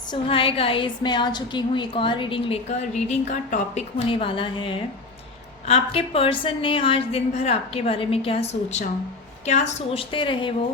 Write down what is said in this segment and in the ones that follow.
सो hi guys, मैं आ चुकी हूँ एक और रीडिंग लेकर। रीडिंग का टॉपिक होने वाला है आपके पर्सन ने आज दिन भर आपके बारे में क्या सोचा, क्या सोचते रहे वो,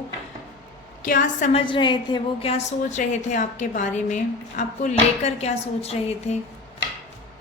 क्या समझ रहे थे वो, क्या सोच रहे थे आपके बारे में, आपको लेकर क्या सोच रहे थे।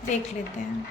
देख लेते हैं।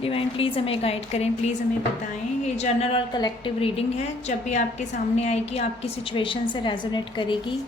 डिवाइन प्लीज़ हमें गाइड करें, प्लीज़ हमें बताएं। ये जनरल और कलेक्टिव रीडिंग है। जब भी आपके सामने आएगी आपकी सिचुएशन से रेजोनेट करेगी।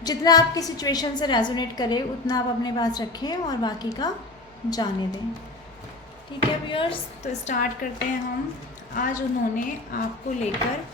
जितना आपकी सिचुएशन से रेजोनेट करे उतना आप अपने पास रखें और बाकी का जाने दें। ठीक है व्यूअर्स, तो स्टार्ट करते हैं हम। आज उन्होंने आपको लेकर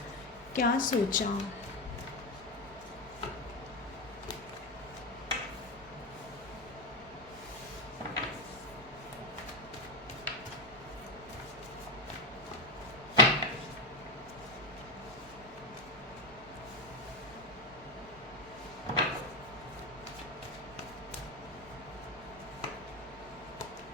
क्या सोचा।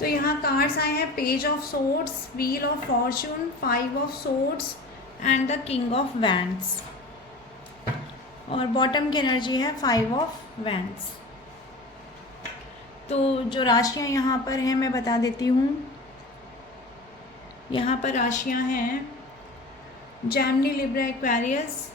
तो यहाँ कार्ड्स आए हैं page of swords, wheel of Fortune, 5 of swords and the king of wands. और बॉटम की एनर्जी है 5 ऑफ वैंड्स। तो जो राशियाँ यहाँ पर हैं मैं बता देती हूँ। यहाँ पर राशियाँ हैं जेमिनी, लिब्रा, एक्वेरियस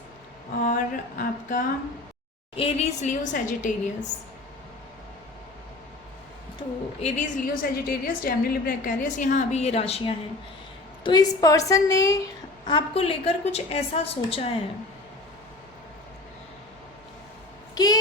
और आपका एरीज, लियो, सैजिटेरियस। तो एरीज, लियो, सैजिटेरियस, जेमिनी, लिब्रा, एक्वेरियस, यहाँ अभी ये राशियाँ हैं। तो इस पर्सन ने आपको लेकर कुछ ऐसा सोचा है कि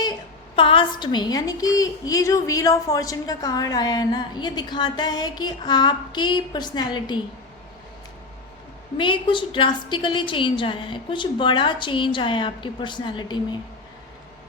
पास्ट में, यानी कि ये जो व्हील ऑफ फॉर्चून का कार्ड आया है ना, ये दिखाता है कि आपकी पर्सनैलिटी में कुछ ड्रास्टिकली चेंज आया है, कुछ बड़ा चेंज आया है आपकी पर्सनैलिटी में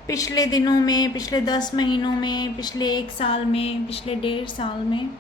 पिछले दिनों में, पिछले 10 महीनों में, पिछले 1 साल में, पिछले 1.5 साल में।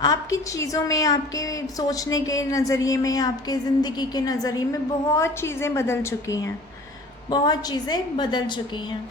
आपकी चीज़ों में, आपके सोचने के नज़रिए में, आपके ज़िंदगी के नज़रिए में बहुत चीज़ें बदल चुकी हैं, बहुत चीज़ें बदल चुकी हैं।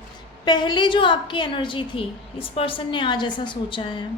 पहले जो आपकी एनर्जी थी, इस पर्सन ने आज ऐसा सोचा है,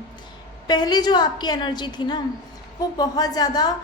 पहले जो आपकी एनर्जी थी ना, वो बहुत ज़्यादा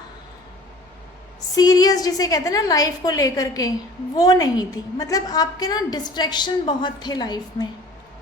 सीरियस, जिसे कहते हैं ना लाइफ को लेकर के, वो नहीं थी। मतलब आपके ना डिस्ट्रैक्शन बहुत थे लाइफ में।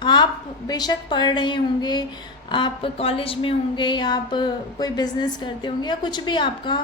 आप बेशक पढ़ रहे होंगे, आप कॉलेज में होंगे, या आप कोई बिजनेस करते होंगे, या कुछ भी आपका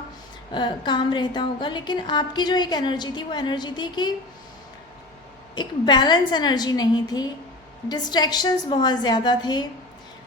काम रहता होगा, लेकिन आपकी जो एक एनर्जी थी वो एनर्जी थी कि एक बैलेंस एनर्जी नहीं थी। डिस्ट्रैक्शंस बहुत ज़्यादा थे।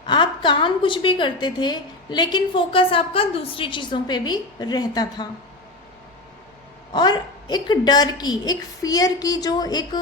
आप काम कुछ भी करते थे लेकिन फोकस आपका दूसरी चीज़ों पे भी रहता था। और एक डर की, एक फियर की जो एक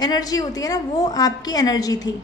एनर्जी होती है ना, वो आपकी एनर्जी थी।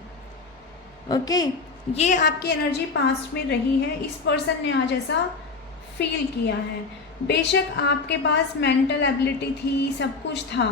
ओके, ये आपकी एनर्जी पास्ट में रही है। इस पर्सन ने आज ऐसा फील किया है। बेशक आपके पास मेंटल एबिलिटी थी, सब कुछ था,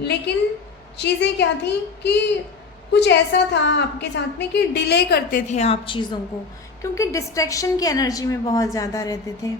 लेकिन चीज़ें क्या थी कि कुछ ऐसा था आपके साथ में कि डिले करते थे आप चीज़ों को, क्योंकि डिस्ट्रैक्शन की एनर्जी में बहुत ज़्यादा रहते थे।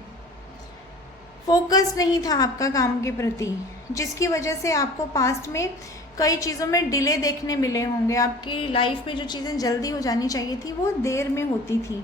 फोकस नहीं था आपका काम के प्रति, जिसकी वजह से आपको पास्ट में कई चीज़ों में डिले देखने मिले होंगे। आपकी लाइफ में जो चीज़ें जल्दी हो जानी चाहिए थी वो देर में होती थी।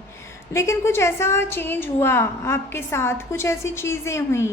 लेकिन कुछ ऐसा चेंज हुआ आपके साथ, कुछ ऐसी चीज़ें हुई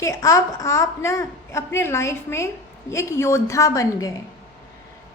कि अब आप ना अपने लाइफ में एक योद्धा बन गए।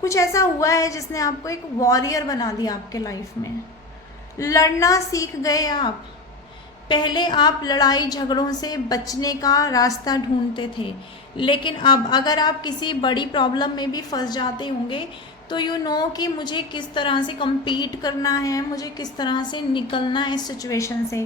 कुछ ऐसा हुआ है जिसने आपको एक वॉरियर बना दिया आपके लाइफ में। लड़ना सीख गए आप। पहले आप लड़ाई झगड़ों से बचने का रास्ता ढूंढते थे, लेकिन अब अगर आप किसी बड़ी प्रॉब्लम में भी फंस जाते होंगे तो यू नो कि मुझे किस तरह से compete करना है, मुझे किस तरह से निकलना है इस सिचुएशन से।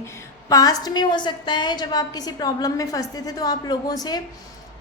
पास्ट में हो सकता है जब आप किसी प्रॉब्लम में फंसते थे तो आप लोगों से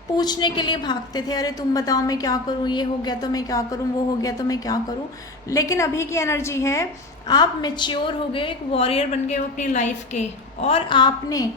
पूछने के लिए भागते थे, अरे तुम बताओ मैं क्या करूँ, ये हो गया तो मैं क्या करूँ, वो हो गया तो मैं क्या करूँ। लेकिन अभी की एनर्जी है, आप मैच्योर हो गए, एक वॉरियर बन गए अपनी लाइफ के। और आपने,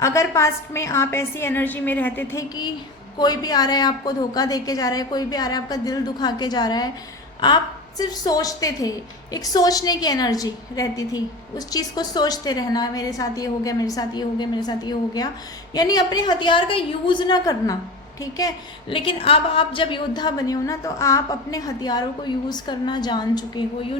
अगर पास्ट में आप ऐसी एनर्जी में रहते थे कि कोई भी आ रहा है आपको धोखा दे के जा रहा है, कोई भी आ रहा है आपका दिल दुखा के जा रहा है, आप सिर्फ सोचते थे, एक सोचने की एनर्जी रहती थी, उस चीज़ को सोचते रहना, मेरे साथ ये हो गया, मेरे साथ ये हो गया, मेरे साथ ये हो गया, यानी अपने हथियार का यूज़ ना करना ठीक है। लेकिन अब आप जब योद्धा बने हो ना, तो आप अपने हथियारों को यूज़ करना जान चुके हो। You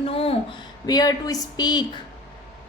know where to speak,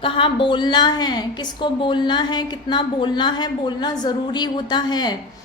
कहाँ बोलना है, किसको बोलना है, कितना बोलना है, बोलना ज़रूरी होता है।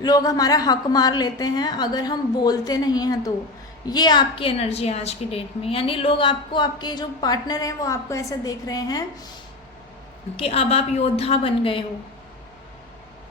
लोग हमारा हक मार लेते हैं अगर हम बोलते नहीं हैं तो। ये आपकी एनर्जी है आज की डेट में, यानी लोग आपको, आपके जो पार्टनर हैं वो आपको ऐसा देख रहे हैं कि अब आप योद्धा बन गए हो,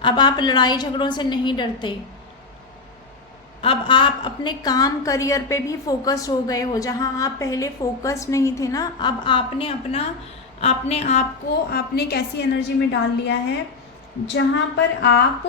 अब आप लड़ाई झगड़ों से नहीं डरते, अब आप अपने काम करियर पे भी फोकस हो गए हो। जहाँ आप पहले फोकस नहीं थे ना, अब आपने अपने आप को आपने एक ऐसी एनर्जी में डाल लिया है जहाँ पर आप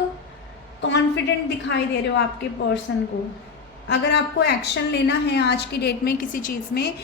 कॉन्फिडेंट दिखाई दे रहे हो आपके पर्सन को। अगर आपको एक्शन लेना है आज की डेट में किसी चीज़ में,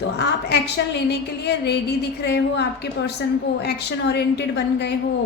तो आप एक्शन लेने के लिए रेडी दिख रहे हो आपके पर्सन को, एक्शन ओरिएंटेड बन गए हो,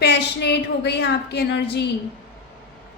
पैशनेट हो गई है आपकी एनर्जी,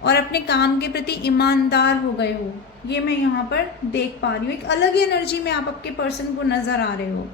और अपने काम के प्रति ईमानदार हो गए हो। ये मैं यहाँ पर देख पा रही हूँ, एक अलग ही एनर्जी में आप आपके पर्सन को नज़र आ रहे हो।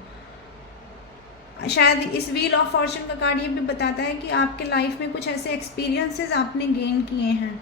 शायद इस व्हील ऑफ फॉर्चून का कार्ड ये भी बताता है कि आपके लाइफ में कुछ ऐसे एक्सपीरियंसेस आपने गेन किए हैं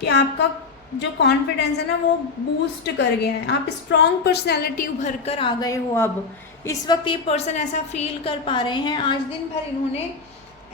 कि आपका जो कॉन्फिडेंस है ना वो बूस्ट कर गया है, आप स्ट्रॉन्ग पर्सनैलिटी उभर कर आ गए हो। अब इस वक्त ये पर्सन ऐसा फील कर पा रहे हैं, आज दिन भर इन्होंने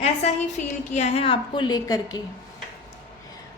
ऐसा ही फील किया है आपको लेकर के।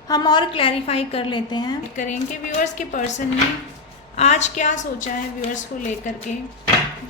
हम और क्लैरिफाई कर लेते हैं, करेंगे व्यूअर्स के पर्सन ने आज क्या सोचा है व्यूअर्स को लेकर के,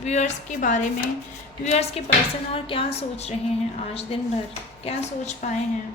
व्यूअर्स के बारे में, व्यूअर्स के पर्सन और क्या सोच रहे हैं आज दिन भर, क्या सोच पाए हैं।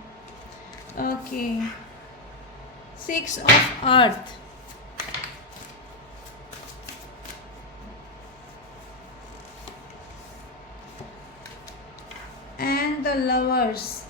Okay, 6 of earth, and the lovers.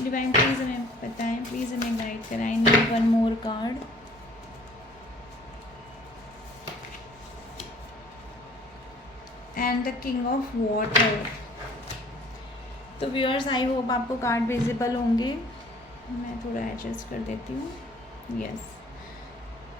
Divine please हमें बताएं, प्लीज हमें गाइड कराएं। Need one more card. And the king of water. तो व्यूअर्स आई होप आपको कार्ड विजिबल होंगे, मैं थोड़ा एडजस्ट कर देती हूँ। यस,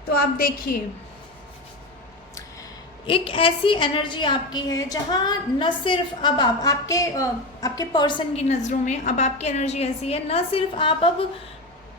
तो आप देखिए एक ऐसी एनर्जी आपकी है जहाँ न सिर्फ अब आप आपके पर्सन की नज़रों में अब आपकी एनर्जी ऐसी है, न सिर्फ आप अब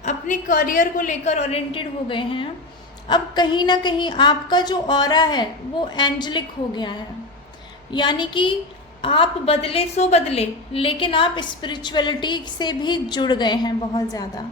अपने करियर को लेकर ओरिएंटेड हो गए हैं, अब कहीं ना कहीं आपका जो ऑरा है वो एंजेलिक हो गया है। यानी कि आप बदले सो बदले, लेकिन आप स्पिरिचुअलिटी से भी जुड़ गए हैं बहुत ज़्यादा।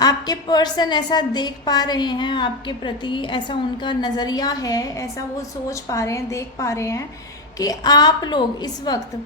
आपके पर्सन ऐसा देख पा रहे हैं आपके प्रति, ऐसा उनका नज़रिया है, ऐसा वो सोच पा रहे हैं, देख पा रहे हैं कि आप लोग इस वक्त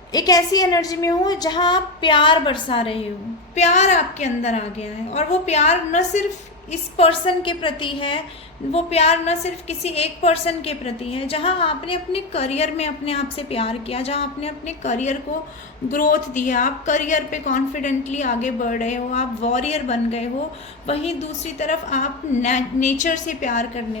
एक ऐसी एनर्जी में हो जहां आप प्यार बरसा रहे हो, प्यार आपके अंदर आ गया है। और वो प्यार न सिर्फ इस पर्सन के प्रति है, वो प्यार न सिर्फ किसी एक पर्सन के प्रति है, जहां आपने अपने करियर में अपने आप से प्यार किया, जहां आपने अपने करियर को ग्रोथ दिया, आप करियर पे कॉन्फिडेंटली आगे बढ़ रहे हो, आप वॉरियर बन गए हो। वहीं दूसरी तरफ आप नेचर से प्यार करने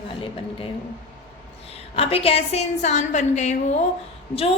वाले बन गए हो। आप एक ऐसे इंसान बन गए हो जो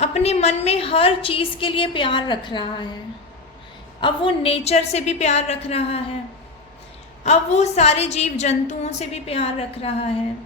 अपने मन में हर चीज़ के लिए प्यार रख रहा है। अब वो नेचर से भी प्यार रख रहा है, अब वो सारे जीव जंतुओं से भी प्यार रख रहा है,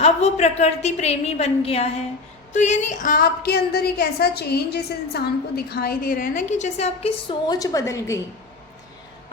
अब वो प्रकृति प्रेमी बन गया है। तो यानी आपके अंदर एक ऐसा चेंज इस इंसान को दिखाई दे रहा है ना कि जैसे आपकी सोच बदल गई,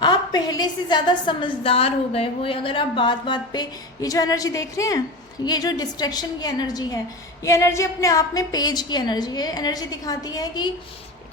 आप पहले से ज़्यादा समझदार हो गए हो। अगर आप बात बात पे ये जो एनर्जी देख रहे हैं, ये जो डिस्ट्रैक्शन की एनर्जी है, ये एनर्जी अपने आप में पेज की एनर्जी है। एनर्जी दिखाती है कि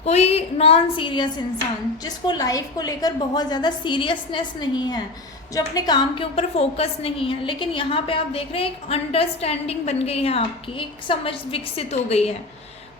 कोई नॉन सीरियस इंसान जिसको लाइफ को लेकर बहुत ज़्यादा सीरियसनेस नहीं है, जो अपने काम के ऊपर फोकस नहीं है, लेकिन यहाँ पे आप देख रहे हैं एक अंडरस्टैंडिंग बन गई है आपकी, एक समझ विकसित हो गई है।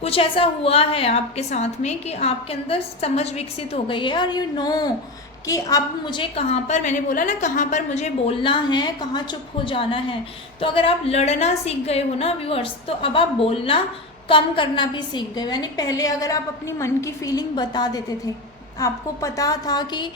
कुछ ऐसा हुआ है आपके साथ में कि आपके अंदर समझ विकसित हो गई है और यू नो कि अब मुझे कहाँ पर, मैंने बोला ना कहाँ पर मुझे बोलना है, कहाँ चुप हो जाना है। तो अगर आप लड़ना सीख गए हो ना व्यूअर्स, तो अब आप बोलना कम करना भी सीख गए। यानी पहले अगर आप अपनी मन की फीलिंग बता देते थे, आपको पता था कि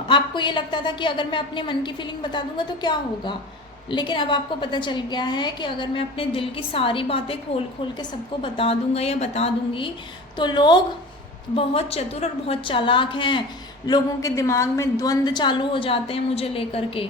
आपको ये लगता था कि अगर मैं अपने मन की फीलिंग बता दूंगा तो क्या होगा, लेकिन अब आपको पता चल गया है कि अगर मैं अपने दिल की सारी बातें खोल खोल के सबको बता दूंगा या बता दूंगी तो लोग बहुत चतुर और बहुत चालाक हैं, लोगों के दिमाग में द्वंद्व चालू हो जाते हैं मुझे लेकर के।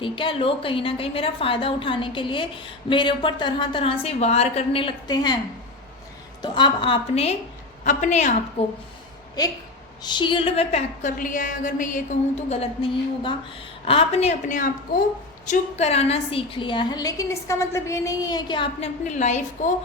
ठीक है, लोग कहीं ना कहीं मेरा फ़ायदा उठाने के लिए मेरे ऊपर तरह तरह से वार करने लगते हैं। तो अब आपने अपने आप को एक शील्ड में पैक कर लिया है, अगर मैं ये कहूँ तो गलत नहीं होगा। आपने अपने आप को चुप कराना सीख लिया है, लेकिन इसका मतलब ये नहीं है कि आपने अपनी लाइफ को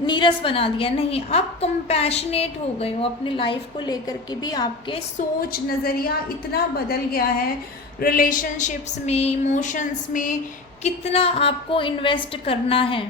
नीरस बना दिया, नहीं, आप कंपैशनेट हो गए हो अपनी लाइफ को लेकर के भी। आपके सोच नज़रिया इतना बदल गया है, रिलेशनशिप्स में, इमोशंस में कितना आपको इन्वेस्ट करना है,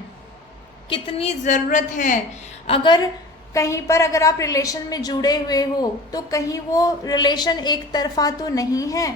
कितनी ज़रूरत है। अगर कहीं पर अगर आप रिलेशन में जुड़े हुए हो तो कहीं वो रिलेशन एक तरफा तो नहीं है,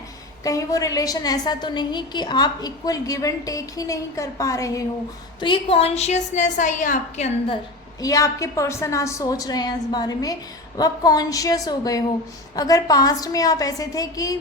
कहीं वो रिलेशन ऐसा तो नहीं कि आप इक्वल गिव एंड टेक ही नहीं कर पा रहे हो। तो ये कॉन्शियसनेस आई है आपके अंदर, ये आपके पर्सन आज सोच रहे हैं इस बारे में, वो आप कॉन्शियस हो गए हो। अगर पास्ट में आप ऐसे थे कि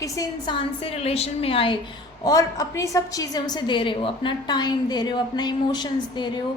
किसी इंसान से रिलेशन में आए और अपनी सब चीज़ें उसे दे रहे हो, अपना टाइम दे रहे हो, अपना इमोशंस दे रहे हो,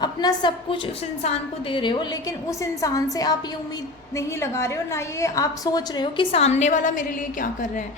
अपना सब कुछ उस इंसान को दे रहे हो, लेकिन उस इंसान से आप ये उम्मीद नहीं लगा रहे हो, ना ये आप सोच रहे हो कि सामने वाला मेरे लिए क्या कर रहा है।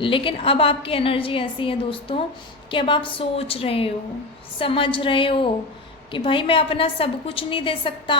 लेकिन अब आपकी एनर्जी ऐसी है दोस्तों कि अब आप सोच रहे हो, समझ रहे हो कि भाई मैं अपना सब कुछ नहीं दे सकता,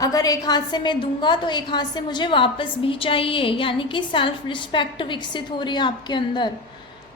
अगर एक हाथ से मैं दूंगा तो एक हाथ से मुझे वापस भी चाहिए। यानी कि सेल्फ रिस्पेक्ट विकसित हो रही है आपके अंदर,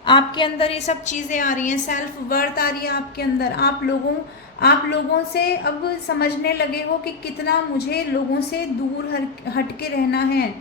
आपके अंदर ये सब चीज़ें आ रही हैं, सेल्फ वर्थ आ रही है आपके अंदर। आप लोगों से अब समझने लगे हो कि कितना मुझे लोगों से दूर हट के रहना है।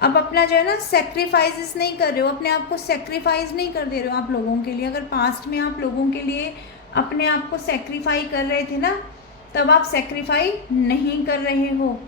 अब अपना जो है ना सेक्रीफाइसेस नहीं कर रहे हो, अपने आप को सेक्रीफाइस नहीं कर दे रहे हो आप लोगों के लिए। अगर पास्ट में आप लोगों के लिए अपने आप को सेक्रीफाई कर रहे थे ना, तब आप सेक्रीफाई नहीं कर रहे हो।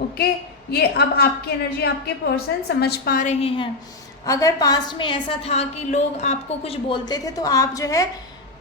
ओके, ये अब आपकी एनर्जी आपके पर्सन समझ पा रहे हैं। अगर पास्ट में ऐसा था कि लोग आपको कुछ बोलते थे तो आप जो है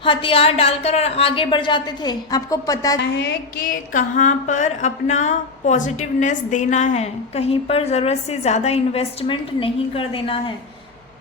हथियार डालकर और आगे बढ़ जाते थे, आपको पता है कि कहाँ पर अपना पॉजिटिवनेस देना है, कहीं पर ज़रूरत से ज़्यादा इन्वेस्टमेंट नहीं कर देना है।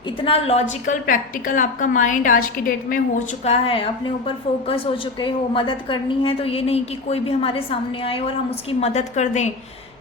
इतना लॉजिकल प्रैक्टिकल आपका माइंड आज की डेट में हो चुका है, अपने ऊपर फोकस हो चुके हो। मदद करनी है तो ये नहीं कि कोई भी हमारे सामने आए और हम उसकी मदद कर दें,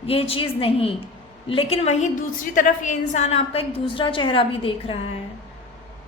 ये चीज़ नहीं। लेकिन वहीं दूसरी तरफ ये इंसान आपका एक दूसरा चेहरा भी देख रहा है,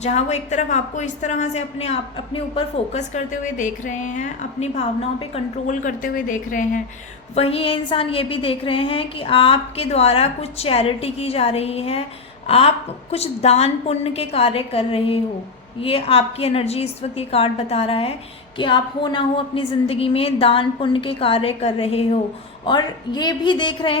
जहाँ वो एक तरफ आपको इस तरह से अपने ऊपर फोकस करते हुए देख रहे हैं, अपनी भावनाओं पे कंट्रोल करते हुए देख रहे हैं, वहीं ये इंसान ये भी देख रहे हैं कि आपके द्वारा कुछ चैरिटी की जा रही है, आप कुछ दान पुण्य के कार्य कर रहे हो। ये आपकी एनर्जी इस वक्त ये कार्ड बता रहा है कि आप हो ना हो अपनी ज़िंदगी में दान पुण्य के कार्य कर रहे हो। और ये भी देख रहे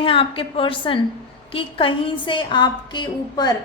हैं आपके पर्सन कि कहीं से आपके ऊपर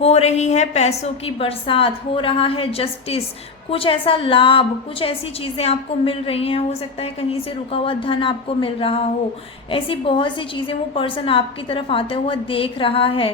हो रही है पैसों की बरसात, हो रहा है जस्टिस, कुछ ऐसा लाभ, कुछ ऐसी चीज़ें आपको मिल रही हैं। हो सकता है कहीं से रुका हुआ धन आपको मिल रहा हो, ऐसी बहुत सी चीज़ें वो पर्सन आपकी तरफ आते हुए देख रहा है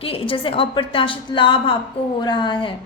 कि जैसे अप्रत्याशित लाभ आपको हो रहा है,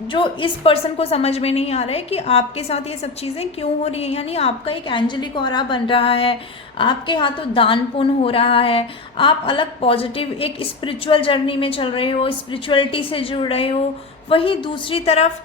जो इस पर्सन को समझ में नहीं आ रहा है कि आपके साथ ये सब चीज़ें क्यों हो रही हैं। यानी आपका एक एंजेलिक ऑरा बन रहा है, आपके हाथों दान पुण्य हो रहा है, आप अलग पॉजिटिव एक स्पिरिचुअल जर्नी में चल रहे हो, स्पिरिचुअलिटी से जुड़ रहे हो। वहीं दूसरी तरफ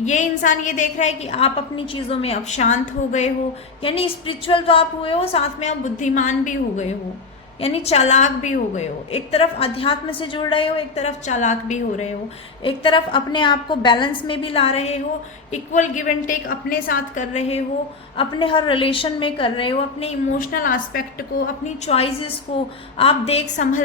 ये इंसान ये देख रहा है कि आप अपनी चीज़ों में अब शांत हो गए हो, यानी स्पिरिचुअल तो आप हुए हो, साथ में आप बुद्धिमान भी हो गए हो, यानी चालाक भी हो गए हो। एक तरफ अध्यात्म से जुड़ रहे हो, एक तरफ चालाक भी हो रहे हो, एक तरफ अपने आप को बैलेंस में भी ला रहे हो, इक्वल गिव एंड टेक अपने साथ कर रहे हो, अपने हर रिलेशन में कर रहे हो, अपने इमोशनल एस्पेक्ट को, अपनी चॉइसेस को आप देख संभल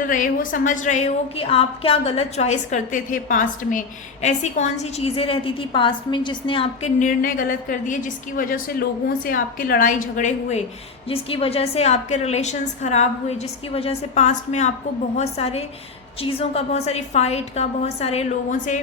रहे हो, समझ रहे हो कि आप क्या गलत चॉइस करते थे पास्ट में, ऐसी कौन सी चीज़ें रहती थी पास्ट में जिसने आपके निर्णय गलत कर दिए, जिसकी वजह से लोगों से आपके लड़ाई झगड़े हुए, जिसकी वजह से आपके रिलेशंस ख़राब हुए, जिसकी वजह से पास्ट में आपको बहुत सारे चीज़ों का, बहुत सारी फाइट का, बहुत सारे लोगों से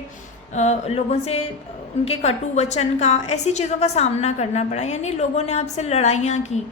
उनके कटु वचन का, ऐसी चीज़ों का सामना करना पड़ा। यानी लोगों ने आपसे लड़ाइयाँ की,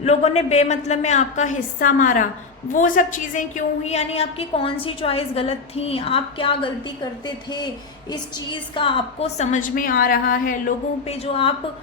लोगों ने बेमतलब में आपका हिस्सा मारा। वो सब चीज़ें क्यों हुई, यानी आपकी कौन सी चॉइस गलत थी, आप क्या गलती करते थे, इस चीज़ का आपको समझ में आ रहा है। लोगों पे जो आप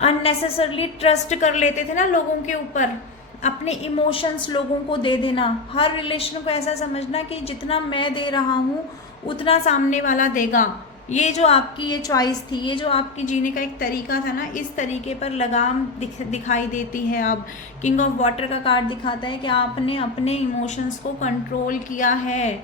अननेसेसरली ट्रस्ट कर लेते थे ना लोगों के ऊपर, अपने इमोशंस लोगों को दे देना, हर रिलेशन को ऐसा समझना कि जितना मैं दे रहा हूँ उतना सामने वाला देगा। ये जो आपकी ये चॉइस थी, ये जो आपकी जीने का एक तरीका था ना, इस तरीके पर लगाम दिखाई देती है। अब किंग ऑफ वाटर का कार्ड दिखाता है कि आपने अपने इमोशंस को कंट्रोल किया है,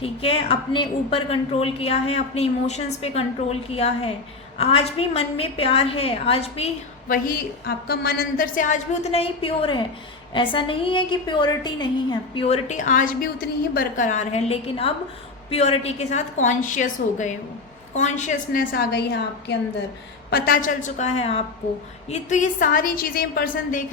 ठीक है, अपने ऊपर कंट्रोल किया है, अपने इमोशंस पे कंट्रोल किया है। आज भी मन में प्यार है, आज भी वही आपका मन अंदर से आज भी उतना ही प्योर है, ऐसा नहीं है कि प्योरिटी नहीं है, प्योरिटी आज भी उतनी ही बरकरार है, लेकिन अब प्योरिटी के साथ कॉन्शियस हो गए हो, कॉन्शियसनेस आ गई है आपके अंदर, पता चल चुका है आपको। ये सारी चीज़ें पर्सन देख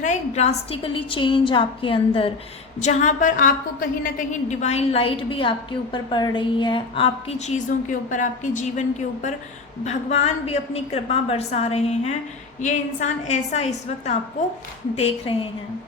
रहा है, एक ड्रास्टिकली चेंज आपके अंदर, जहाँ पर आपको कहीं ना कहीं डिवाइन लाइट भी आपके ऊपर पड़ रही है, आपकी चीज़ों के ऊपर, आपके जीवन के ऊपर भगवान भी अपनी कृपा बरसा रहे हैं। ये इंसान ऐसा इस वक्त आपको देख रहे हैं।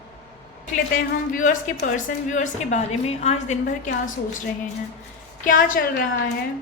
देख लेते हैं हम व्यूअर्स के व्यूअर्स के बारे में आज दिन भर क्या सोच रहे हैं, क्या चल रहा है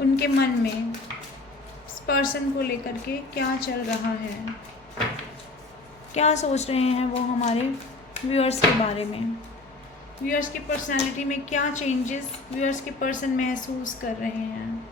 उनके मन में, इस पर्सन को लेकर के क्या चल रहा है, क्या सोच रहे हैं वो हमारे व्यूअर्स के बारे में, व्यूअर्स की पर्सनालिटी में क्या चेंजेस व्यूअर्स के पर्सन महसूस कर रहे हैं।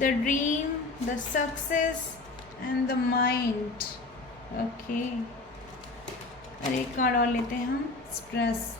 The dream, the success and the mind. Okay, अरे एक कार्ड और लेते हैं हम, स्ट्रेस।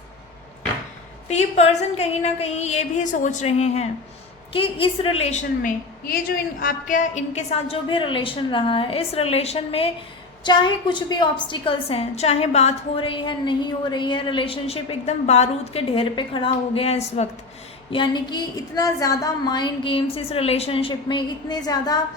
तो ये पर्सन कहीं ना कहीं ये भी सोच रहे हैं कि इस रिलेशन में, ये जो आपके इनके साथ जो भी रिलेशन रहा है, इस रिलेशन में चाहे कुछ भी ऑब्स्टिकल्स हैं, चाहे बात हो रही है नहीं हो रही है, रिलेशनशिप एकदम बारूद के ढेर पे खड़ा हो गया है इस वक्त। यानी कि इतना ज़्यादा माइंड गेम्स इस रिलेशनशिप में, इतने ज़्यादा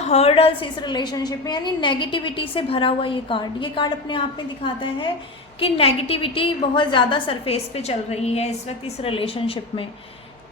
हर्डल्स इस रिलेशनशिप में, यानी नेगेटिविटी से भरा हुआ ये कार्ड अपने आप में दिखाता है कि नेगेटिविटी बहुत ज़्यादा सरफेस पे चल रही है इस वक्त इस रिलेशनशिप में।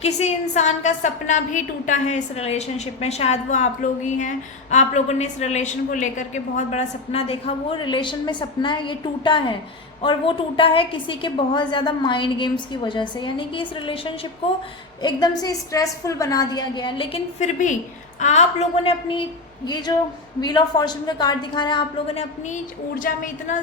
किसी इंसान का सपना भी टूटा है इस रिलेशनशिप में, शायद वो आप लोग ही हैं, आप लोगों ने इस रिलेशन को लेकर के बहुत बड़ा सपना देखा, वो रिलेशन में सपना है ये टूटा है, और वो टूटा है किसी के बहुत ज़्यादा माइंड गेम्स की वजह से। यानी कि इस रिलेशनशिप को एकदम से स्ट्रेसफुल बना दिया गया, लेकिन फिर भी आप लोगों ने अपनी, ये जो व्हील ऑफ फॉर्चून का कार्ड दिखा रहा है, आप लोगों ने अपनी ऊर्जा में इतना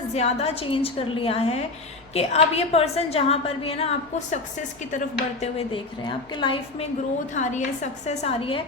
ज़्यादा चेंज कर लिया है कि अब ये पर्सन जहाँ पर भी है ना, आपको सक्सेस की तरफ बढ़ते हुए देख रहे हैं, आपके लाइफ में ग्रोथ आ रही है, सक्सेस आ रही है,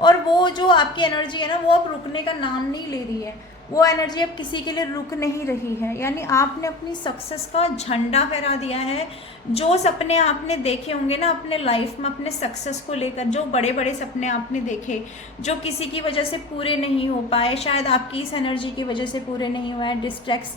और वो जो आपकी एनर्जी है ना, वो अब रुकने का नाम नहीं ले रही है, वो एनर्जी अब किसी के लिए रुक नहीं रही है। यानी आपने अपनी सक्सेस का झंडा फहरा दिया है। जो सपने आपने देखे होंगे ना अपने लाइफ में, अपने सक्सेस को लेकर, जो बड़े बड़े सपने आपने देखे, जो किसी की वजह से पूरे नहीं हो पाए, शायद आपकी इस एनर्जी की वजह से पूरे नहीं हुआ है,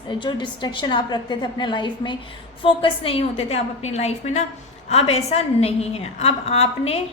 जो डिस्ट्रैक्शन आप रखते थे अपने लाइफ में, फोकस नहीं होते थे आप अपनी लाइफ में ना, अब ऐसा नहीं है। अब आपने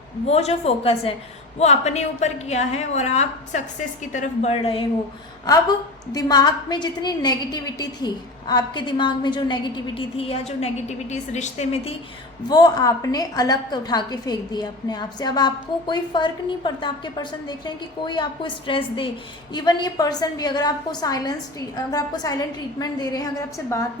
वो जो फोकस है वो अपने ऊपर किया है और आप सक्सेस की तरफ बढ़ रहे हो। अब दिमाग में जितनी नेगेटिविटी थी, आपके दिमाग में जो नेगेटिविटी थी या जो नेगेटिविटी इस रिश्ते में थी, वो आपने अलग उठा के फेंक दिया अपने आप से। अब आपको कोई फ़र्क नहीं पड़ता, आपके पर्सन देख रहे हैं कि कोई आपको स्ट्रेस दे, इवन ये पर्सन भी अगर आपको साइलेंट ट्रीटमेंट दे रहे हैं, अगर आपसे बात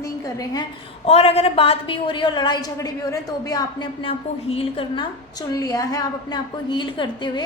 नहीं कर रहे हैं, और अगर बात भी हो रही है और लड़ाई झगड़े भी हो रहे हैं, तो भी आपने अपने आप को हील करना चुन लिया है। आप अपने आप को हील करते हुए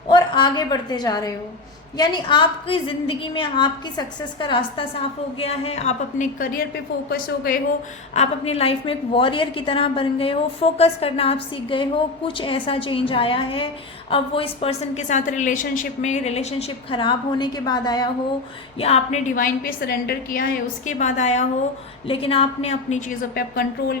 और आगे बढ़ते जा रहे हो। यानी आपकी ज़िंदगी में आपकी सक्सेस का रास्ता साफ हो गया है, आप अपने करियर पे फोकस हो गए हो, आप अपनी लाइफ में एक वॉरियर की तरह बन गए हो, फोकस करना आप सीख गए हो, कुछ ऐसा चेंज आया है। अब वो इस पर्सन के साथ रिलेशनशिप ख़राब होने के बाद आया हो, या आपने डिवाइन पे सरेंडर किया है उसके बाद आया हो, लेकिन आपने अपनी चीज़ों पे अब कंट्रोल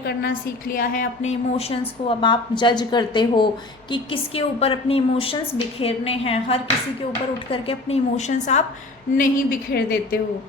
करना सीख लिया है। अपने इमोशंस को अब आप जज करते हो कि किसके ऊपर अपने इमोशंस बिखेरने हैं, हर किसी के ऊपर उठ करके अपने इमोशंस आप नहीं बिखेर देते हो।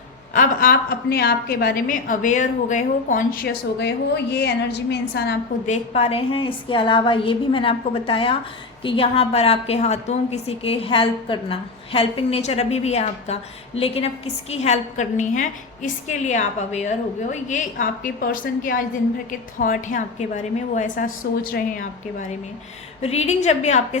अब आप अपने आप के बारे में अवेयर हो गए हो, कॉन्शियस हो गए हो, ये एनर्जी में इंसान आपको देख पा रहे हैं। इसके अलावा ये भी मैंने आपको बताया कि यहाँ पर आपके हाथों किसी के हेल्प करना, हेल्पिंग नेचर अभी भी है आपका, लेकिन अब किसकी हेल्प करनी है इसके लिए आप अवेयर हो गए हो। ये आपके पर्सन के आज दिन भर के थॉट हैं आपके बारे में, वो ऐसा सोच रहे हैं आपके बारे में। रीडिंग जब भी आपके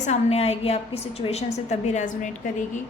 सामने आएगी आपकी सिचुएशन से तभी रेजोनेट करेगी।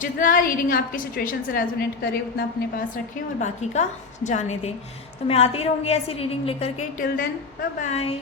जितना रीडिंग आपकी सिचुएशन से रेजोनेट करे उतना अपने पास रखें और बाकी का जाने दें। तो मैं आती रहूँगी ऐसी रीडिंग लेकर के। Till then bye bye.